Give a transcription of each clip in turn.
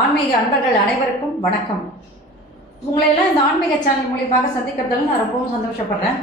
ஆன்மீக அன்பர்கள் அனைவருக்கும் வணக்கம். உங்களையெல்லாம் இந்த ஆன்மீக சேனல் மூலியமாக சந்திக்கிறதுல நான் ரொம்பவும் சந்தோஷப்படுறேன்.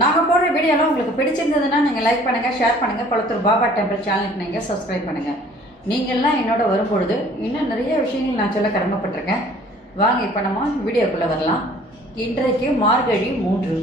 நாங்கள் போடுற வீடியோலாம் உங்களுக்கு பிடிச்சிருந்ததுன்னா நீங்கள் லைக் பண்ணுங்கள், ஷேர் பண்ணுங்கள். கொளத்தூர் பாபா டெம்பிள் சேனலுக்கு நீங்கள் சப்ஸ்கிரைப் பண்ணுங்கள். நீங்கள்லாம் என்னோட வரும்பொழுது இன்னும் நிறைய விஷயங்கள் நான் சொல்ல கடமைப்பட்டிருக்கேன். வாங்க இப்போ நம்ம வீடியோக்குள்ளே வரலாம். இன்றைக்கு மார்கழி 3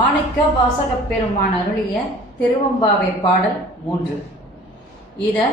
மாணிக்க வாசக பெருமான் அருளிய திருவம்பாவை பாடல் 3. இதை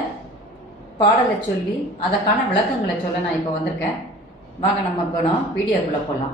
பாடலை சொல்லி அதற்கான விளக்கங்களை சொல்ல நான் இப்போ வந்திருக்கேன். வாங்க நம்ம போனோம் வீடியோக்குள்ளே போகலாம்.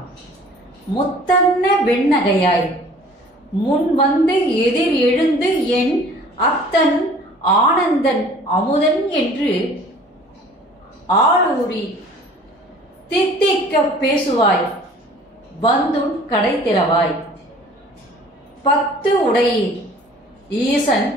முத்தன்ன வெண்ணகையாய் முன் வந்து எதிர் எழுந்து என் அத்தன் ஆனந்தன் அமுதன் என்று ஆளூரி தித்திக்க பேசுவாய் வந்துன் கடை திறவாய். 10 உடையீர் ஈசன்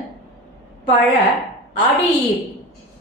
பழ அடியீர்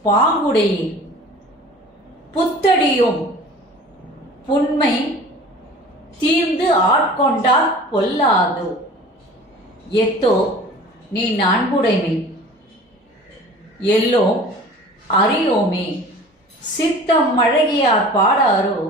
பாங்குடையீர் புத்தடியும் புன்மை தீர்ந்து ஆட்கொண்டால் பொல்லாது. எத்தோ நீ நான்குடைமை எல்லோ அறியோமே சித்தம் மழகியார் பாடாரோ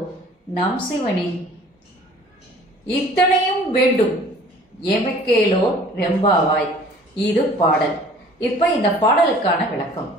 நம் சிவனே. இத்தனையும் வேண்டும் எமக்கேலோ ரெம்பாவாய். இது பாடல். இப்ப இந்த பாடலுக்கான விளக்கம்.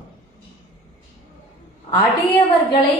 அடியவர்களை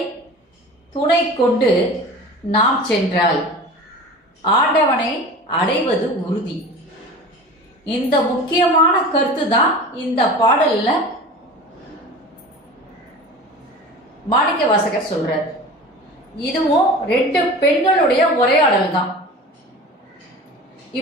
துணை கொண்டு நாம் சென்றால் ஆண்டவனை அடைவது உறுதி. இந்த முக்கியமான கருத்து தான் இந்த பாடல்ல மாணிக்க வாசகர் சொல்றார். இதுவும் 2 பெண்களுடைய உரையாடல் தான்.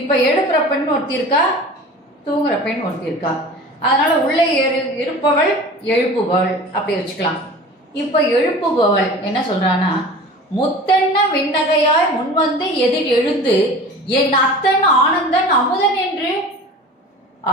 இப்ப எழுப்புற பெண் ஒருத்தி இருக்கா, தூங்குற பெண் ஒருத்தி இருக்கா. அதனால உள்ளே இருப்பவள் எழுப்புபவள் அப்படி வச்சுக்கலாம். இப்ப எழுப்புபவள் என்ன சொல்றானா, முத்தன்ன விண்ணகையாய் முன்வந்து எதிர் எழுந்து என் அத்தன் ஆனந்தன் அமுதன் என்று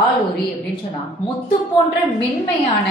ஆளூரி அப்படின்னு சொன்னா. முத்து போன்ற மென்மையான,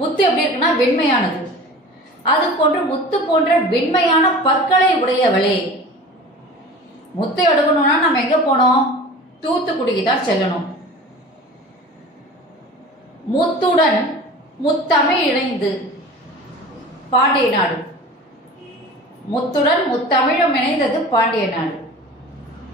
முத்து எப்படி இருக்குன்னா வெண்மையானது, அது போன்று முத்து போன்ற வெண்மையான பற்களை உடையவளே. முத்தை எடுக்கணும்னா நம்ம எங்க போனோம்? தூத்துக்குடிக்கு தான் செல்லணும். முத்துடன் முத்தமிழ் இணைந்து பாண்டிய நாடு. முத்துடன் முத்தமிழும் இணைந்தது பாண்டிய நாடு.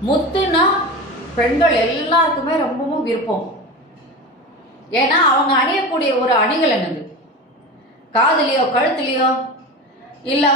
முத்துனா பெண்கள் எல்லாருக்குமே ரொம்பவும் விருப்பம். ஏன்னா அவங்க அணியக்கூடிய ஒரு அணிகள் என்னது, காதுலையோ கழுத்துலையோ இல்லை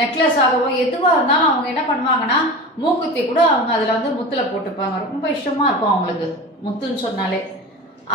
நெக்லஸ் ஆகவோ எதுவாக இருந்தாலும் அவங்க என்ன பண்ணுவாங்கன்னா மூக்குத்தி கூட அவங்க அதில் முத்தில் போட்டுப்பாங்க. ரொம்ப இஷ்டமாக இருக்கும் அவங்களுக்கு முத்துன்னு சொன்னாலே.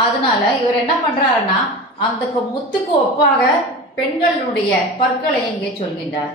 அதனால இவர் என்ன பண்ணுறாருன்னா அந்த முத்துக்கு ஒப்பாக பெண்களுடைய பற்களை இங்கே சொல்கின்றார்.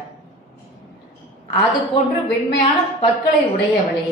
அது போன்று வெண்மையான பற்களை உடையவளே.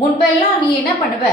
முன்பெல்லாம் நீ என்ன பண்ணுவ,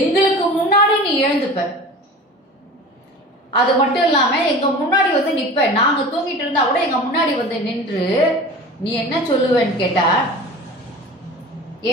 எங்களுக்கு முன்னாடி நீ எழுந்துப்ப. அது மட்டும் இல்லாம எங்க முன்னாடி நிப்ப. நாங்க தூங்கிட்டு இருந்தா கூட எங்க முன்னாடி நின்று நீ என்ன சொல்லுவேன்னு கேட்டா,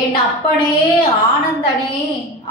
என் அப்பனே ஆனந்தனே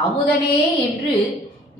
அமுதனே என்று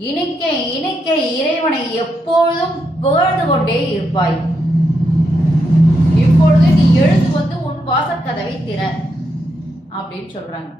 இணைக்க இணைக்க இறைவனை எப்பொழுதும் புகழ்ந்து கொண்டே இருப்பாய். இப்பொழுது நீ எழுந்து உன் வாசற்கதவை திற அப்படின்னு சொல்றாங்க.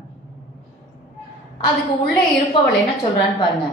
அதுக்கு உள்ளே இருப்பவள் என்ன சொல்றான்னு பாருங்க.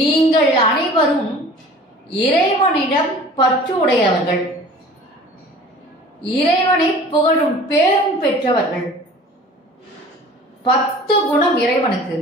நீங்கள் அனைவரும் இறைவனிடம் பற்று உடையவர்கள், இறைவனை புகழும் பேரும் பெற்றவர்கள். 10 குணம் இறைவனுக்கு.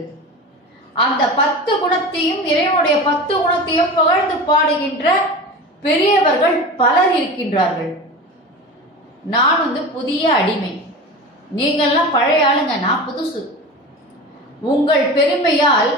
அந்த 10 குணத்தையும் இறைவனுடைய 10 குணத்தையும் புகழ்ந்து பாடுகின்ற பெரியவர்கள் பலர் இருக்கின்றார்கள். நான் புதிய அடிமை, நீங்கள்லாம் பழைய ஆளுங்க, நான் புதுசு. உங்கள் பெருமையால்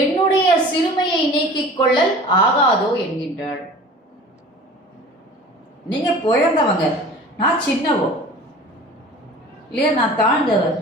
என்னுடைய சிறுமையை நீக்கிக் கொள்ளல் ஆகாதோ என்கின்றாள். நீங்க உயர்ந்தவங்க, நான் சின்னவோ இல்லையா, நான் தாழ்ந்தவர்.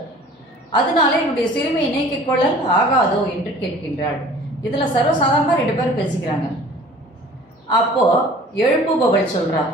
அதனால என்னுடைய சிறுமையை நீக்கிக் கொள்ளல் ஆகாதோ என்று கேட்கின்றாள். இதுல சர்வசாதாரணமா 2 பேரும் பேசிக்கிறாங்க. அப்போ எழுப்புபவள் சொல்றார்,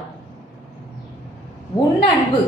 உன் அன்பு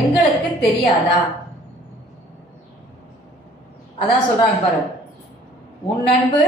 எங்களுக்கு தெரியாதா? அதான் சொல்றாங்க பாரு, உன் அன்பு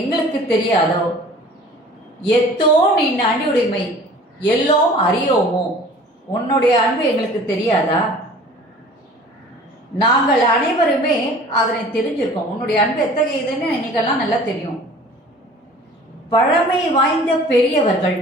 எங்களுக்கு தெரியாதோ. எத்தோ நீ அடியுடைமை எல்லோம் அறியோமோ. உன்னுடைய அன்பு எங்களுக்கு தெரியாதா? நாங்கள் அனைவருமே அதனை தெரிஞ்சிருக்கோம். உன்னுடைய அன்பு எத்தகையதுன்னு இன்னைக்கெல்லாம் நல்லா தெரியும். பழமை வாய்ந்த பெரியவர்கள்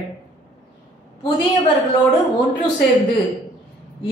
புதியவர்களோடு ஒன்று சேர்ந்து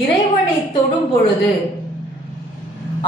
இறைவனை தொடும் பொழுது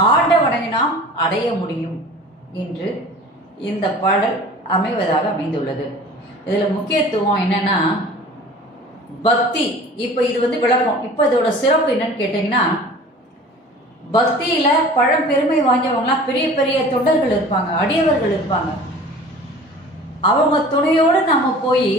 ஆண்டவனை நாம் அடைய முடியும் என்று இந்த பாடல் அமைவதாக அமைந்துள்ளது. இதில் முக்கியத்துவம் என்னன்னா பக்தி. இப்போ இது விளக்கம். இப்போ இதோட சிறப்பு என்னன்னு கேட்டீங்கன்னா, பக்தியில பழம்பெருமை வாய்ந்தவங்களாம் பெரிய பெரிய தொண்டர்கள் இருப்பாங்க, அடியவர்கள் இருப்பாங்க. அவங்க துணையோடு நம்ம போய்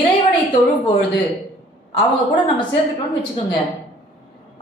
இறைவனை தொழும் பொழுது அவங்க கூட நம்ம சேர்ந்துட்டோம்னு வச்சுக்கோங்க.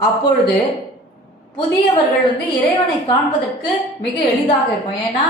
அப்பொழுது புதியவர்கள் இறைவனை காண்பதற்கு மிக எளிதாக இருக்கும். ஏன்னா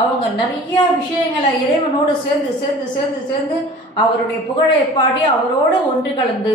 அவங்க நிறைய விஷயங்களை இறைவனோடு சேர்ந்து சேர்ந்து சேர்ந்து சேர்ந்து அவருடைய புகழை பாடி அவரோடு ஒன்று கலந்து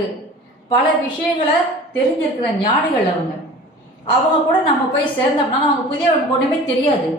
பல விஷயங்களை தெரிஞ்சிருக்கிற ஞானிகள். அவங்க கூட நம்ம போய் சேர்ந்தோம்னா அவங்க புதியவனுக்கு ஒன்றுமே தெரியாது.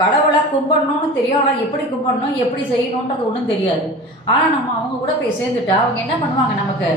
கடவுளை கும்பிடணும்னு தெரியும், ஆனால் எப்படி கும்பிடணும் எப்படி செய்யணுன்றது ஒன்றும் தெரியாது. ஆனால் நம்ம அவங்க கூட போய் சேர்ந்துட்டா அவங்க என்ன பண்ணுவாங்க, நமக்கு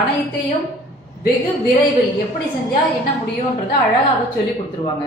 அனைத்தையும் வெகு விரைவில் எப்படி செஞ்சால் என்ன முடியும்ன்றதை அழகாக சொல்லி கொடுத்துருவாங்க.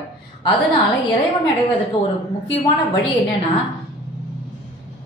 அதனால இறைவன் அடைவதற்கு ஒரு முக்கியமான வழி என்னன்னா,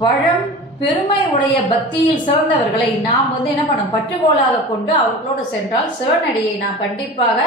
பழம் பெருமை உடைய பக்தியில் சிறந்தவர்களை நாம் என்ன பண்ணணும், பற்றுக்கோளாக கொண்டு அவர்களோடு சென்றால் சிவனடியை நாம் கண்டிப்பாக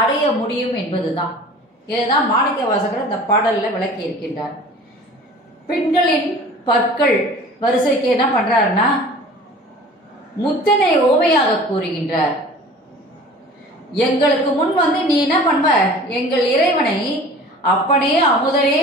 அடைய முடியும் என்பதுதான். இதுதான் மாணிக்க வாசகர் இந்த பாடலில் விளக்கி இருக்கின்றார். பெண்களின் பற்கள் வரிசைக்கு என்ன பண்றாருன்னா முத்தனை ஓமையாக கூறுகின்றார். எங்களுக்கு முன் நீ என்ன பண்ணுவ, எங்கள் இறைவனை அப்பனே அமுதனே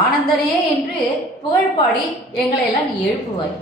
ஆனந்தனே என்று புகழ்பாடி எங்களை எல்லாம் நீ எழுப்புவாய்.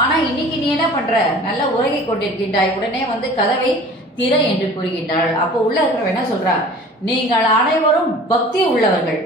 ஆனா இன்னைக்கு நீ என்ன பண்ற, நல்ல உறகை கொண்டிருக்கின்றாய், உடனே கதவை திற என்று கூறுகின்றாள். அப்போ உள்ள இருக்கிறவன் என்ன சொல்றார், நீங்கள் அனைவரும் பக்தி உள்ளவர்கள்,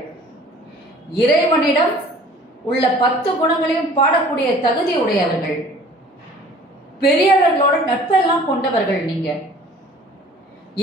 இறைவனிடம் உள்ள 10 குணங்களையும் பாடக்கூடிய தகுதி உடையவர்கள், பெரியவர்களோட நட்பெல்லாம் கொண்டவர்கள். நீங்க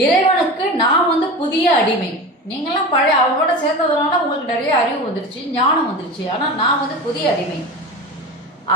இறைவனுக்கு நாம் புதிய அடிமை. நீங்களாம் பழைய அவங்களோட சேர்ந்ததுனால உங்களுக்கு நிறைய அறிவு வந்துருச்சு, ஞானம் வந்துருச்சு. ஆனா நான் புதிய அடிமை.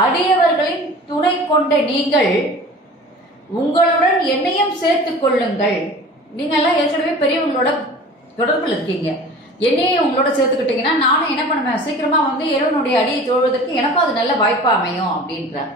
அடியவர்களின் துணை கொண்ட நீங்கள் உங்களுடன் என்னையும் சேர்த்துக் கொள்ளுங்கள். நீங்கெல்லாம் ஏற்கனவே பெரியவங்களோட தொடர்பில் இருக்கீங்க, என்னையும் உங்களோட சேர்த்துக்கிட்டீங்கன்னா நானும் என்ன பண்ணுவேன், சீக்கிரமா இறைவனுடைய அடியை தொழுவதற்கு எனக்கும் அது நல்ல வாய்ப்பா அமையும் அப்படின்றார்.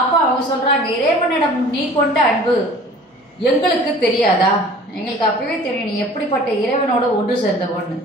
அப்ப அவங்க சொல்றாங்க, இறைவனிடம் நீ கொண்ட அன்பு எங்களுக்கு தெரியாதா, எங்களுக்கு அப்பவே தெரியும் நீ எப்படிப்பட்ட இறைவனோட ஒன்று சேர்ந்தவன்னு.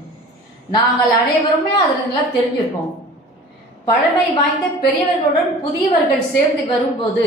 நாங்கள் அனைவருமே அதெல்லாம் தெரிஞ்சிருக்கோம். பழமை வாய்ந்த பெரியவர்களுடன் புதியவர்கள் சேர்ந்து வரும்போது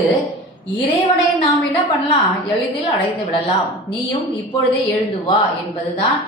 இறைவனை நாம் என்ன பண்ணலாம், எளிதில் அடைந்து விடலாம். நீயும் இப்பொழுதே எழுந்து வா என்பதுதான்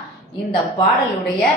இந்த பாடலுடைய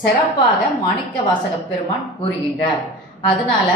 சிறப்பாக மாணிக்க வாசக பெருமான் கூறுகின்றார். அதனால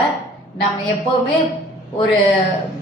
நம்ம எப்பவுமே ஒரு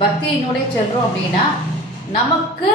பக்தியினுடைய செல்றோம் அப்படின்னா நமக்கு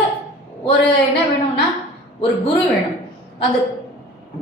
ஒரு என்ன வேணும்னா ஒரு குரு வேணும். அந்த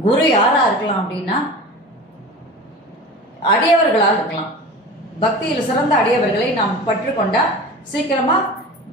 குரு யாரா இருக்கலாம் அப்படின்னா அடியவர்களாக இருக்கலாம். பக்தியில் சிறந்த அடியவர்களை நாம் பற்றுக்கொண்டா சீக்கிரமா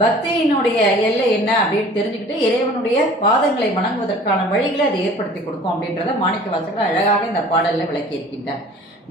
பக்தியினுடைய எல்லை என்ன அப்படின்னு தெரிஞ்சுக்கிட்டு இறைவனுடைய பாதங்களை வணங்குவதற்கான வழிகளை அதை ஏற்படுத்தி கொடுக்கும் அப்படின்றத மாணிக்க வாசகர் அழகாக இந்த பாடலில் விளக்கி இருக்கின்றார்.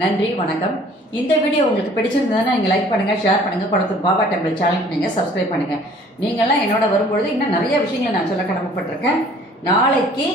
நன்றி, வணக்கம். இந்த வீடியோ உங்களுக்கு பிடிச்சிருந்ததுன்னா நீங்கள் லைக் பண்ணுங்க, ஷேர் பண்ணுங்க, குளத்தூர் பாபா டெம்பிள் சேனலுக்கு நீங்கள் சப்ஸ்கிரைப் பண்ணுங்க. நீங்கள்லாம் என்னோட வரும்பொழுது இன்னும் நிறைய விஷயங்களை நான் சொல்ல கடமைப்பட்டிருக்கேன். நாளைக்கு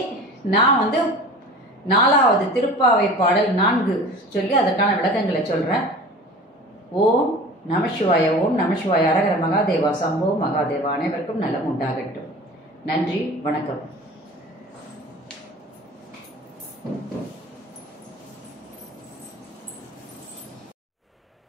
நான் 4வது திருப்பாவை பாடல் 4 சொல்லி அதற்கான விளக்கங்களை சொல்றேன். ஓம் நமசிவாய, ஓம் நமசிவாய, அரகர மகாதேவா, சம்போ மகாதேவா. அனைவருக்கும் நலம் உண்டாகட்டும். நன்றி, வணக்கம்.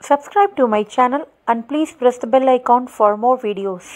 Subscribe to my channel and please press the bell icon for more videos.